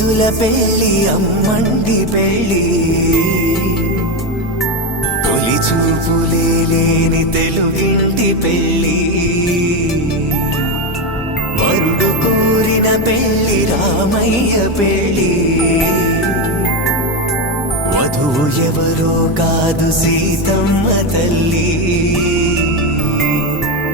రోజుల పెళ్లి అమ్మండి పెళ్లి తొలి చూపులే లేని తెలుగింటి పెళ్లి వరుడు కోరిన పెళ్లి రామయ్య పెళ్లి వధువు ఎవరో కాదు సీతమ్మ తల్లి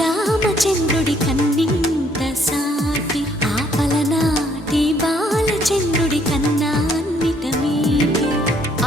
రామచంద్రుడి కన్నింత సాటి ఆపలనాటి బాలచంద్రుడి కన్నా అన్నిట మీటి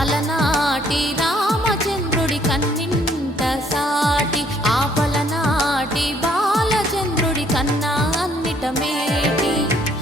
అలనాటి రామచంద్రుడి కన్నింత సాటి ఆపలనాటి బాలచంద్రుడి కన్నా అన్నిట మేటి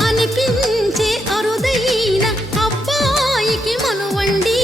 అనిపించే అరుదైన అబ్బాయికి మనువండి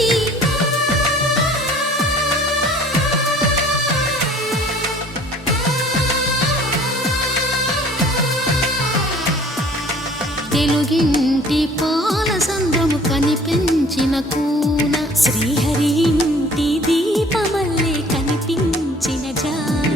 తెలుగింటి పాల సంద్రము కనిపించిన కూన శ్రీహరి ఇంటి దీపమల్లే కనిపించిన జాన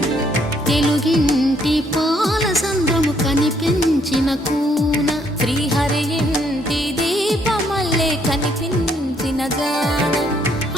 తెలుగింటి పాల సంద్రము కనిపించిన కూన శ్రీహరి ఇంటి దీపమల్లే కనిపించిన జాన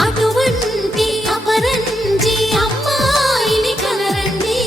అటువంటి అపరంజి అమ్మాయిని కనరండి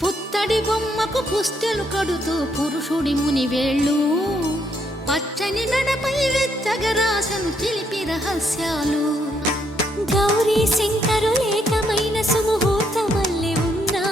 పుత్తడి బొమ్మకు పుస్తెలు కడుతూ పురుషుడి ముని వేళ్ళు పచ్చని నడపై వెచ్చగరాసను చిలిపి రహస్యాలు గౌరీ శంకరులేకమైన సుముహూర్తమల్లె ఉన్నా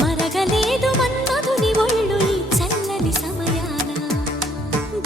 మరగలేదు మన్మధుని ఒళ్ళు ఈ చల్లని సమయాన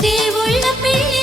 దేవుళ్ళ పెళ్లి